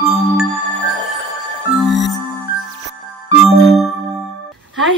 Hi,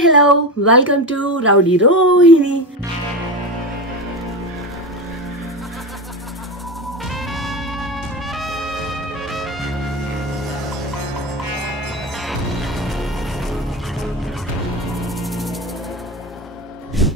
hello, welcome to Rowdy Rohini.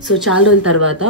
So చాలా రోజుల తర్వాత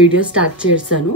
వీడియో స్టార్ట్ చేశాను.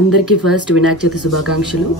అందరికీ ఫస్ట్ వినాయక చవితి శుభాకాంక్షలు.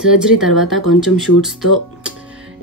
సర్జరీ తర్వాత కొంచెం షూట్స్తో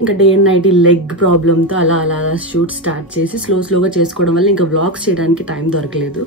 ఇంకా డే అండ్ నైట్ లెగ్ ప్రాబ్లంతో అలా అలా షూట్ స్టార్ట్ చేసి స్లోగా చేసుకోవడం వల్ల ఇంకా వ్లాగ్స్ చేయడానికి టైం దొరకలేదు.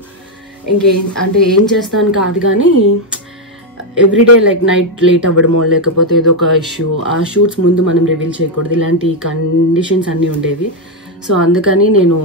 అంటే ఏం చేస్తాను కాదు కానీ ఎవ్రీడే లైక్ నైట్ లేట్ అవ్వడమో లేకపోతే ఏదో ఒక ఇష్యూ, ఆ షూట్స్ ముందు మనం రివీల్ చేయకూడదు, ఇలాంటి కండిషన్స్ అన్నీ ఉండేవి. సో అందుకని నేను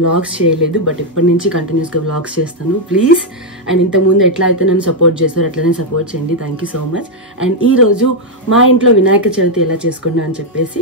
వ్లాగ్స్ చేయలేదు. బట్ ఎప్పటి నుంచి కంటిన్యూస్గా వ్లాగ్స్ చేస్తాను. ప్లీజ్ అండ్ ఇంతకుముందు ఎట్లా అయితే నన్ను సపోర్ట్ చేశారో అట్లనే సపోర్ట్ చేయండి. Thank you so much. And ఈరోజు మా ఇంట్లో వినాయక చవితి ఎలా చేసుకున్నా అని చెప్పేసి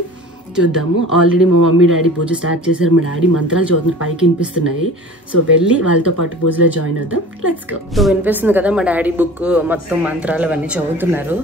చూద్దాము. ఆల్రెడీ మా మమ్మీ డాడీ పూజ స్టార్ట్ చేశారు. మా డాడీ మంత్రాలు చదువుతున్నారు, పైకి వినిపిస్తున్నాయి. సో వెళ్ళి వాళ్ళతో పాటు పూజలో జాయిన్ అవుదాం. Let's go. సో వినిపిస్తుంది కదా, మా డాడీ బుక్ మొత్తం మంత్రాలు అవన్నీ చదువుతున్నారు.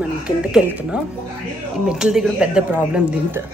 మనం కిందకి వెళ్తున్నాం. ఈ మెట్లు దిగడం పెద్ద ప్రాబ్లం దీంతో.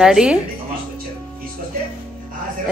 డాడీ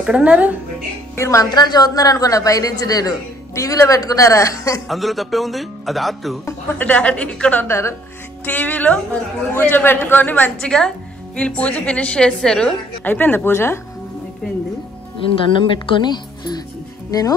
ఎక్కడున్నారు? మీరు మంత్రాలు చదువుతున్నారు అనుకున్నా, పైనుంచి నేను టీవీలో పెట్టుకున్నారా? అందులో తప్పే ఉంది, అది ఆర్ట్. మా డాడీ ఇక్కడ ఉన్నారు, టీవీలో పూజ పెట్టుకొని మంచిగా వీళ్ళు పూజ ఫినిష్ చేశారు. అయిపోయిందా పూజ? అయిపోయింది. నేను దండం పెట్టుకొని నేను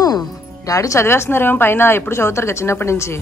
డాడీ చదివేస్తున్నారేమో పైన, ఎప్పుడు చదువుతారు కదా చిన్నప్పటి నుంచి.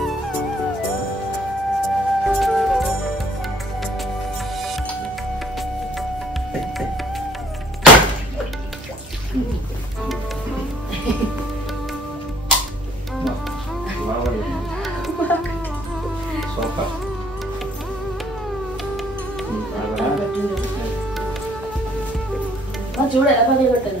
చూడ ఎలా పని పెట్టాను.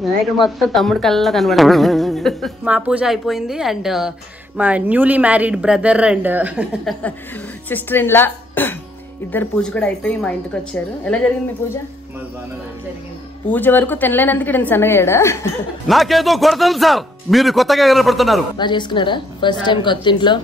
వినాయకుడు మొత్తం తమ్ముడు కళ్ళలో కనబడాలి. మా పూజ అయిపోయింది. అండ్ మా newly married brother and sister in law ఇద్దరు పూజ కూడా అయిపోయి మా ఇంటికి వచ్చారు. ఎలా జరిగింది మీ పూజ? పూజ వరకు తినలేనందుకు నేను సన్నగాడా. నాకేదో కొడుతుంది సార్, మీరు కొత్తగా ఏర్పడుతున్నారు. బాగా చేసుకున్నారా ఫస్ట్ టైం కొత్త ఇంట్లో?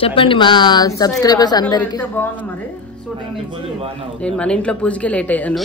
చెప్పండి మా సబ్స్క్రైబర్స్ అందరికి. నేను మన ఇంట్లో పూజకే లేట్ అయ్యాను.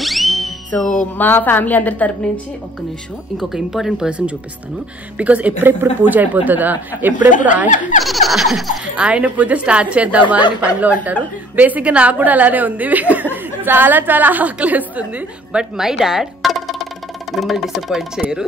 సో మా ఫ్యామిలీ అందరి తరపు నుంచి ఒక్క నిమిషం ఇంకొక ఇంపార్టెంట్ పర్సన్ చూపిస్తాను. బికాస్ ఎప్పుడెప్పుడు పూజ అయిపోతుందా, ఎప్పుడెప్పుడు ఆయన పూజ స్టార్ట్ చేద్దామా అని పనిలో ఉంటారు. బేసిక్గా నాకు కూడా అలానే ఉంది, చాలా చాలా ఆకలిస్తుంది. బట్ మై డాడ్ మిమ్మల్ని డిసప్పాయింట్ చేయరు.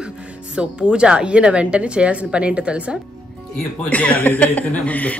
సో పూజ ఈయన వెంటనే చేయాల్సిన పని ఏంటో తెలుసా?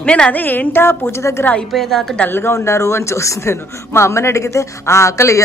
నేను అదే ఏంటా పూజ దగ్గర అయిపోయేదాకా డల్ గా ఉన్నారు అని చూస్తున్నాను. మా అమ్మని అడిగితే ఆకలి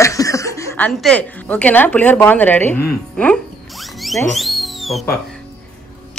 అంతే. ఓకేనా? పులిహోర బాగుంది డాడీ?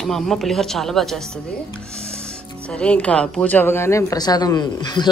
మా అమ్మ పులిహోర చాలా బాగా చేస్తుంది. సరే ఇంకా పూజ అవ్వగానే ప్రసాదం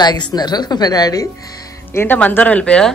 లాగిస్తున్నారు మా డాడీ. ఏంటా మందరం వెళ్ళిపోయా?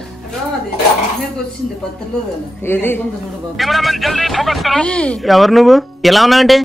ఎవరు నువ్వు ఎలా ఉన్నావంటే?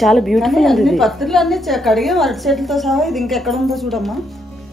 చాలా బ్యూటిఫుల్ ఉంది. పత్రులు అన్ని కడిగే అరటి చెట్లతో సహా ఇది ఇంకెక్కడ ఉందో చూడమ్మా.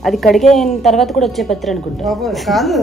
అది కడిగే తర్వాత కూడా వచ్చే పత్రి అనుకుంటా. కాదు,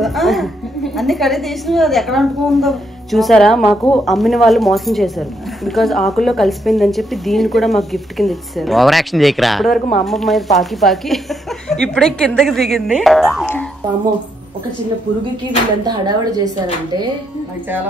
అన్ని కడిగి తీసిన అది ఎక్కడ అంటుకుందో చూసారా? మాకు అమ్మిన వాళ్ళు మోసం చేశారు. బికాస్ ఆకుల్లో కలిసిపోయిందని చెప్పి దీన్ని కూడా మాకు గిఫ్ట్ కింద ఇచ్చారు. ఇప్పటి వరకు మా అమ్మ మీద పాకి ఇప్పుడే కిందకి దిగింది. అమ్మో, ఒక చిన్న పురుగుకి వీళ్ళంతా హడావడి చేశారంటే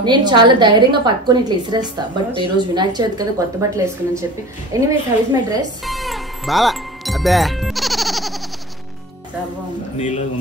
నేను చాలా ధైర్యంగా పట్టుకొని ఇట్లా ఇసిరేస్తా. బట్ ఈ రోజు వినాయక చవితి కదా, కొత్త బట్టలు వేసుకుని చెప్పి. Anyways, how is my dress?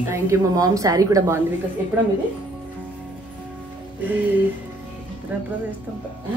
Thank you. మా మామ్ శారీ కూడా బాగుంది. బికాస్ ఎప్పుడో మీది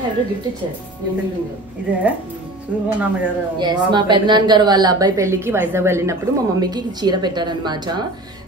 ఎవరో గిఫ్ట్ ఇచ్చారు. ఇదే సూర్యనాన్నగారు మా పెద్దనాన్న గారు వాళ్ళ అబ్బాయి పెళ్లికి వైజాగ్ వెళ్ళినప్పుడు మా మమ్మీకి చీర పెట్టారనమాట.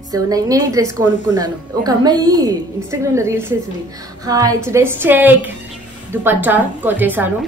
సో నేను ఈ డ్రెస్ కొనుక్కున్నాను. ఒక అమ్మాయి ఇన్స్టాగ్రామ్ లో రీల్స్ చేసింది, హాయ్ టుడేస్ చెక్ దుపట్టా కొట్టేసాను,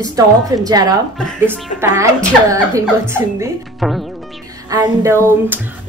this top from Zara, this pant దీనికి వచ్చింది, and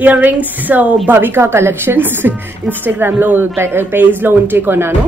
earrings Bhavika collections Instagram లో పేజ్ లో ఉంటే కొన్నాను.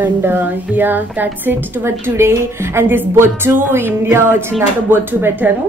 And here that's it for today. And this బొట్టు ఇండియా వచ్చినాక బొట్టు పెట్టాను.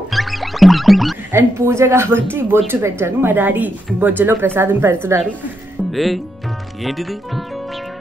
అండ్ పూజ కాబట్టి బొట్టు పెట్టాను. మా డాడీ బొజ్జలో ప్రసాదం పెడుతున్నారు. ఏంటిది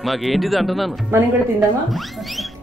మాకేంటిది అంటున్నాను. మనం కూడా తిందామా?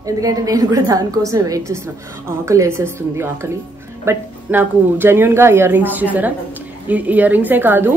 ఎందుకంటే నేను కూడా దానికోసం వెయిట్ చేస్తున్నాను. ఆకలి వేసేస్తుంది, ఆకలి. బట్ నాకు జెన్యూన్ గా ఇయర్ రింగ్స్ చూసారా? ఇయర్ రింగ్సే కాదు,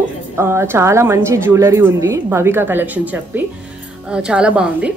చాలా మంచి జ్యువెలరీ ఉంది భవికా కలెక్షన్ చెప్పి, చాలా బాగుంది.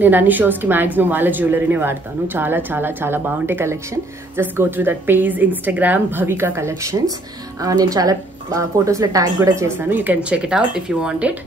నేను అన్ని షోస్ కి మాక్సిమం వాళ్ళ జ్యువెలరీనే వాడతాను. చాలా చాలా చాలా బాగుంటాయి collection. Just go through that page Instagram Bhavika collections. నేను చాలా ఫొటోస్ లో ట్యాగ్ కూడా చేశాను. You can check it out if you want it.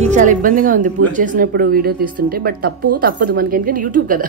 ఇది చాలా ఇబ్బందిగా ఉంది పూజ చేసినప్పుడు వీడియో తీస్తుంటే. బట్ తప్పదు మనకి, ఎందుకంటే యూట్యూబ్ కదా,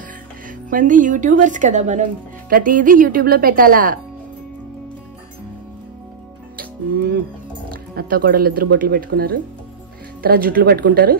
మంది యూట్యూబర్స్ కదా, మనం ప్రతిదీ యూట్యూబ్ లో పెట్టాలా. అత్త కోడలు ఇద్దరు బొట్లు పెట్టుకున్నారు, తర్వాత జుట్లు పట్టుకుంటారు.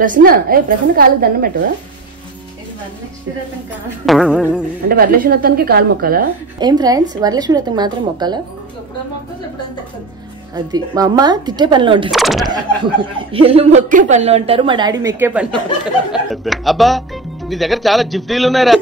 ప్రశ్న కాలు దండం పెట్టవా? అంటే వరలక్ష్మి వ్రతానికి కాలు మొక్కాలా? ఏం ఫ్రెండ్స్, వరలక్ష్మి వ్రతం మాత్రం మొక్కాలా? అది మా అమ్మ తిట్టే పనిలో ఉంటారు, ఇల్లు మొక్కే పనిలో ఉంటారు, మా డాడీ మెక్కే పనిలో ఉంటారు. అబ్బా మీ దగ్గర చాలా జిఫ్టీలు ఉన్నారా?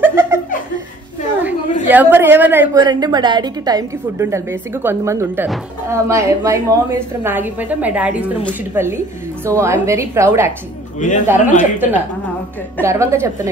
ఎవరు ఏమైనా అయిపోయారండి, మా డాడీకి టైం కి ఫుడ్ ఉండాలి. బేసిక్ గా కొంతమంది ఉంటారు. My mom is from Nagipeta, my daddy is from Mushidipalli. So I'm very proud actually. గర్వంగా చెప్తున్నా.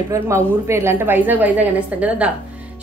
ఇప్పటివరకు మా ఊరు పేర్లు అంటే వైజాగ్ అనేస్తాం కదా.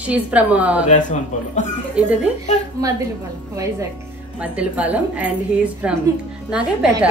షీఈస్ ఫ్రమ్ ఇది Maddelapalem and he is from Nagepeta.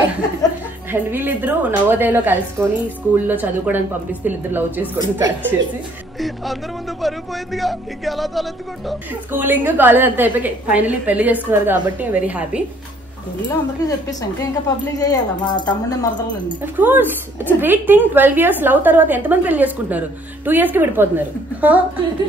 And వీళ్ళిద్దరు నవోదయలో కలుసుకొని స్కూల్లో చదువుకోవడానికి పంపిస్తే వీళ్ళిద్దరు లవ్ చేసుకోవడం స్టార్ట్ చేసి అందరి ముందు పరిగిపోయిందిగా, ఇంకెలా తలెత్తుకుంటాం. స్కూలింగ్ కాలేజ్ అంతా అయిపోయి ఫైనలీ పెళ్లి చేసుకున్నారు కాబట్టి వెరీ హ్యాపీ. అందరికీ చెప్పేసాం, ఇంకా పబ్లిక్ చేయాలా మా తమ్ముడిని మరదలండి. Of course it's a great thing. 12 years love తర్వాత ఎంతమంది పెళ్లి చేసుకుంటున్నారు? 2 years కి విడిపోతున్నారు.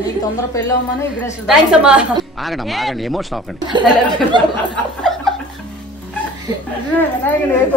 నీకు తొందర పెళ్లి అవ్వమని విఘ్నేష్. థ్యాంక్స్ అమ్మా. ఎమోషన్ అవ్వకండి.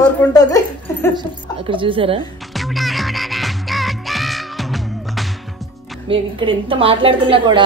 కోరుకుంటది. అక్కడ చూసారా మేము ఇక్కడ ఎంత మాట్లాడుతున్నా కూడా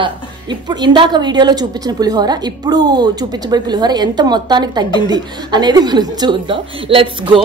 ఇప్పుడు ఇందాక వీడియోలో చూపించిన పులిహోర ఇప్పుడు చూపించబోయే పులిహోర ఎంత మొత్తానికి తగ్గింది అనేది మనం చూద్దాం. Let's go.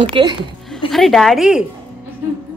ఓకే. అరే daddy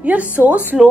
you are so slow.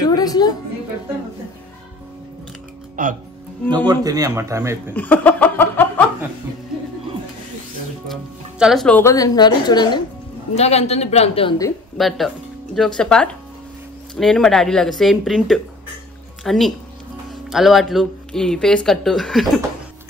చూడు అసలు నువ్వు కూడా తిని అమ్మ, టైం అయిపోయింది. చాలా స్లోగా తింటున్నారు చూడండి. ఇందాక ఎంత ఉంది ఇప్పుడు అంతే ఉంది. బట్ జోక్స్ అపార్ట్, నేను మా డాడీ లాగా సేమ్ ప్రింట్, అన్నీ అలవాట్లు, ఈ ఫేస్ కట్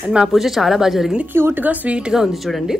అండ్ మా పూజ చాలా బాగా జరిగింది. క్యూట్గా స్వీట్గా ఉంది చూడండి.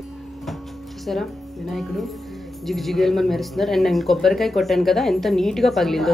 చూసారా వినాయకుడు జిగిజిగేలు మెరుస్తున్నారు. అండ్ నేను కొబ్బరికాయ కొట్టాను కదా, ఎంత నీట్గా పగిలిందో.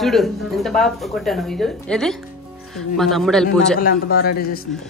చూడు ఎంత బాగా కొట్టాను. ఇది ఏది మా తమ్ముడు పూజ ఎంత బాగా రెడీ చేసింది.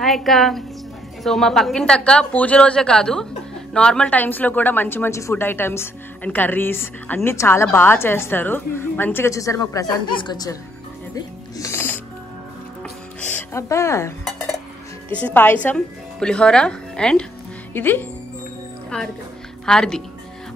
హాయ్ అక్క. సో మా పక్కింటి అక్క పూజ రోజే కాదు నార్మల్ టైమ్స్లో కూడా మంచి మంచి ఫుడ్ ఐటమ్స్ అండ్ కర్రీస్ అన్నీ చాలా బాగా చేస్తారు. మంచిగా చూసారు, మాకు ప్రసాదం తీసుకొచ్చారు. అది అబ్బా, this is payasam, pulihora and ఇది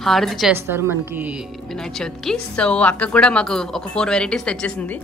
హారతి చేస్తారు మనకి వినాయక చవితికి. సో అక్క కూడా మాకు ఒక 4 వెరైటీస్ తెచ్చేసింది.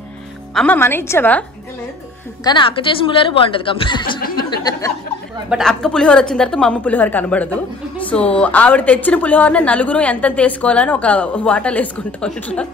అమ్మ మన ఇచ్చావా? కానీ అక్క చేసిన పులిహోర బాగుంటది కంపేర్. బట్ అక్క పులిహోర వచ్చిన తర్వాత మా అమ్మ పులిహోర కనబడదు. సో ఆవిడ తెచ్చిన పులిహోరని నలుగురు ఎంత వేసుకోవాలని ఒక వాటాలు వేసుకుంటాం ఇట్లా.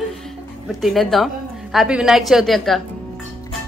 బట్ తినేద్దాం. హ్యాపీ వినాయక చవితి అక్క.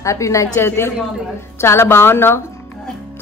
హ్యాపీ వినాయక చవితి. చాలా బాగున్నావు,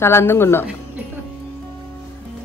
చాలా అందంగా ఉన్నావు.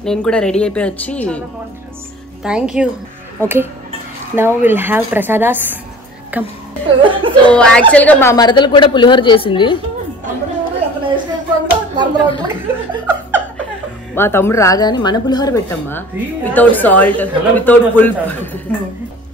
నేను కూడా రెడీ అయిపోయి వచ్చి thank you. Okay now will have prasadas come. So యాక్చువల్గా మా మరదలు కూడా పులిహోర చేసింది. మా తమ్ముడు రాగానే మన పులిహోర పెట్టమ్మా, వితౌట్ సాల్ట్, వితౌట్ పుల్ప్.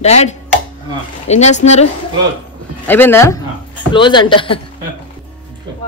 డాడ్ ఏం చేస్తున్నారు? అయిపోయిందా? క్లోజ్ అంట.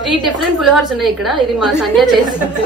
3 డిఫరెంట్ పులిహోరస్ ఉన్నాయి ఇక్కడ. ఇది మా సంధ్య చేసింది.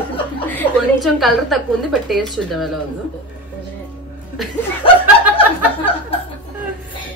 కొంచెం కలర్ తక్కువ ఉంది, బట్ టేస్ట్ చూద్దాం ఎలా ఉందో.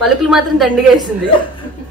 పలుకులు మాత్రం దండిగా వేసింది.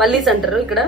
పల్లీస్ అంటారు ఇక్కడ.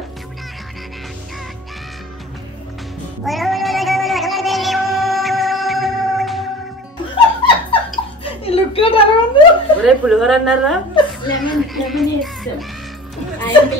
ఒరే పులిహోర అన్నారా?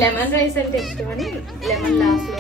లెమన్ రైస్ అంటే ఇష్టమని లెమన్ లాస్ట్ లో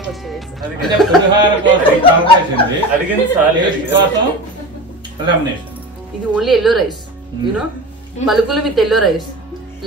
ఇది ఓన్లీ ఎల్లో రైస్, యూనో, పలుకులు విత్ ఎల్లో రైస్.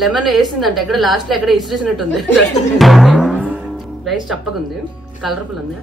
లెమన్ వేసిందంటే ఎక్కడ లాస్ట్ లో ఎక్కడ ఇసిరేసినట్టు ఉంది. రైస్ చప్పకుంది, కలర్ఫుల్ ఉంది.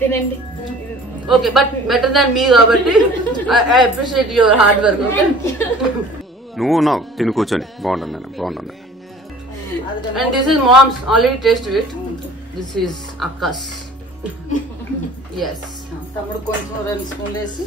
తినండి. ఓకే బట్ బెటర్ దాన్ మీ కాబట్టి I appreciate your hard work. Okay నువ్వు ఉన్నావు తిని కూర్చొని. బాగుంటుంది బాగుంటుంది. And this is mom's, already tasted it. This is Akka's. Yes. తమ్ముడు కొంచెం 2 స్పూన్లు వేసి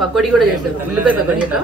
పకోడీ కూడా చేశారు. ఉల్లిపాయ పకోడీ అక్క.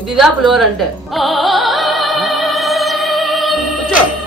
ఇదిగా పులిహోర అంటే.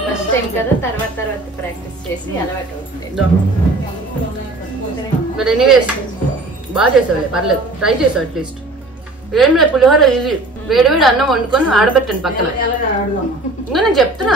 ఫస్ట్ టైం కదా, తర్వాత ప్రాక్టీస్ చేసి అలవాటు అవుతుంది. బట్ ఎనీవేస్ బాగా చేసావులే, పర్లేదు. ట్రై చేసావు అట్లీస్ట్. ఏం లేదు, పులిహోర ఈజీ. వేడివేడి అన్నం వండుకొని ఆడబెట్టండి పక్కన. ఇంకా నేను చెప్తున్నా,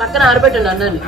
పక్కన ఆడబెట్టండి అన్నాన్ని.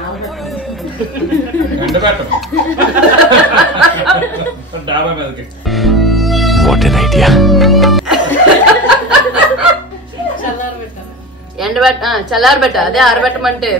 చల్లారబెట్ట. అదే ఆరబెట్టమంటే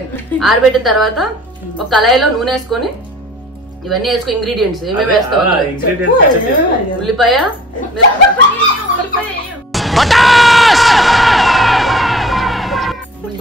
ఆరబెట్టిన తర్వాత ఒక కళాయిలో నూనె వేసుకొని ఇవన్నీ వేసుకో. ఇంగ్రీడియంట్స్ ఏమేమి వేస్తావు? ఉల్లిపాయ,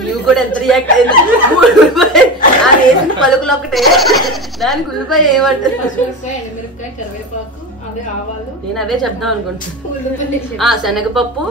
ఇవి కూడా ఎంత రియాక్ట్ అయింది. వేసిన పలుకులు ఒకటే, దానికి ఉల్లిపాయ ఏమంటారు? నేను అదే చెప్దాం అనుకుంటున్నా. శనగపప్పు,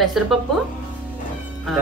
పెసరపప్పు,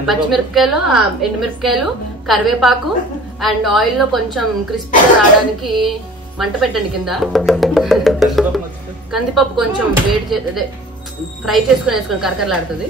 పచ్చిమిరపకాయలు, ఎండుమిరపకాయలు, కరివేపాకు అండ్ ఆయిల్ లో కొంచెం క్రిస్పీగా రావడానికి మంట పెట్టండి కింద. కందిపప్పు కొంచెం వేడి అదే ఫ్రై చేసుకుని వేసుకొని కరకరలాడుతుంది.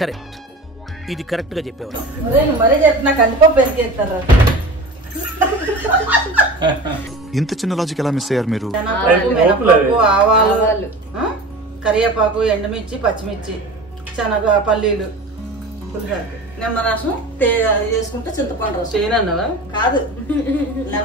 కరెక్ట్, ఇది కరెక్ట్ గా చెప్పేవారు. మరీ చెప్పిన కందిపప్పు పెరిగేస్తారు. ఇంత చిన్న లాజిక్ ఎలా మిస్ అయ్యారు మీరు? మినపప్పు, ఆవాలు, కరివేపాకు, ఎండుమిర్చి, పచ్చిమిర్చి, శనగ, పల్లీలు, పులిహోర, నిమ్మరసం వేసుకుంటే చింతపండు రసం. తేనె అన్నావా? కాదు,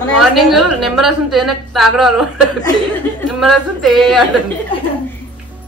మార్నింగ్ నిమ్మరసం తేనె తాగడం అలవాటు. నిమ్మరసం తేయాలి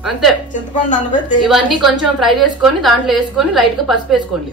అంతే. చింతపండు నానబెట్టి ఇవన్నీ కొంచెం ఫ్రై చేసుకొని దాంట్లో వేసుకొని లైట్ గా పసుపు వేసుకోండి.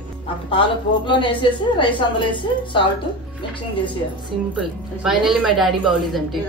పాల పోపులో వేసేసి రైస్ అందులో వేసి సాల్ట్ మిక్సింగ్ చేసేయాలి. Simple. Finally my daddy bowl is empty.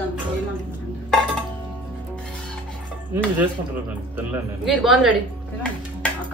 ఇది బాగుంది డాడీ.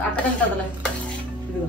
అక్క తింటుందిలే. ఇదిగో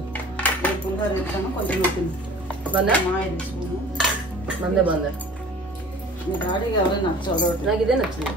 నేను పులిహోర ఇస్తాను, కొంచెం నొప్పింది. బాగుందా? మా ఐదు స్పూను. బాగుందా? బాగుందా? మీ డాడీకి ఎవరైనా నచ్చదు. నాకు ఇదే నచ్చింది.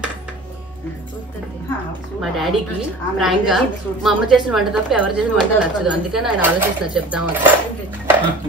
మా డాడీకి ఫ్రాంక్ గా మా అమ్మ చేసిన వంట తప్ప ఎవరు చేసిన వంట నచ్చదు, అందుకని ఆయన ఆలోచిస్తున్నా చెప్దామని.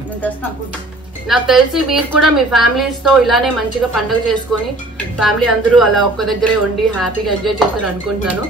నేను తెస్తాను. నాకు తెలిసి మీరు కూడా మీ ఫ్యామిలీస్ తో ఇలానే మంచిగా పండుగ చేసుకొని ఫ్యామిలీ అందరూ అలా ఒక్క దగ్గరే ఉండి హ్యాపీగా ఎంజాయ్ చేస్తారు అనుకుంటున్నాను.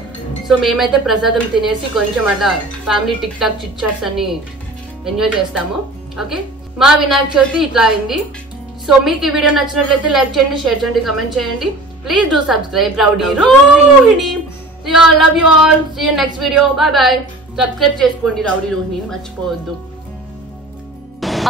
సో మేమైతే ప్రసాదం తినేసి కొంచెం అలా family tick talk chit charts అన్ని ఎంజాయ్ చేస్తాము. ఓకే, మా వినాయక చవితి ఇట్లా అయింది. సో మీకు ఈ వీడియో నచ్చినట్లయితే లైక్ చేయండి, షేర్ చేయండి, కమెంట్ చేయండి. Please do subscribe Rowdy Rohini. Love you all. See you next video. Bye bye. Subscribe చేసుకోండి రౌడీ రోహిణి, మర్చిపోవద్దు.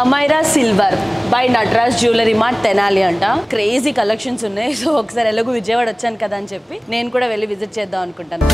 Amaira silver by Nataraj jewellery mart Tenali అంట. క్రేజీ కలెక్షన్స్ ఉన్నాయి. సో ఒకసారి ఎలాగో విజయవాడ వచ్చాను కదా అని చెప్పి నేను కూడా వెళ్ళి విజిట్ చేద్దాం అనుకుంటాను.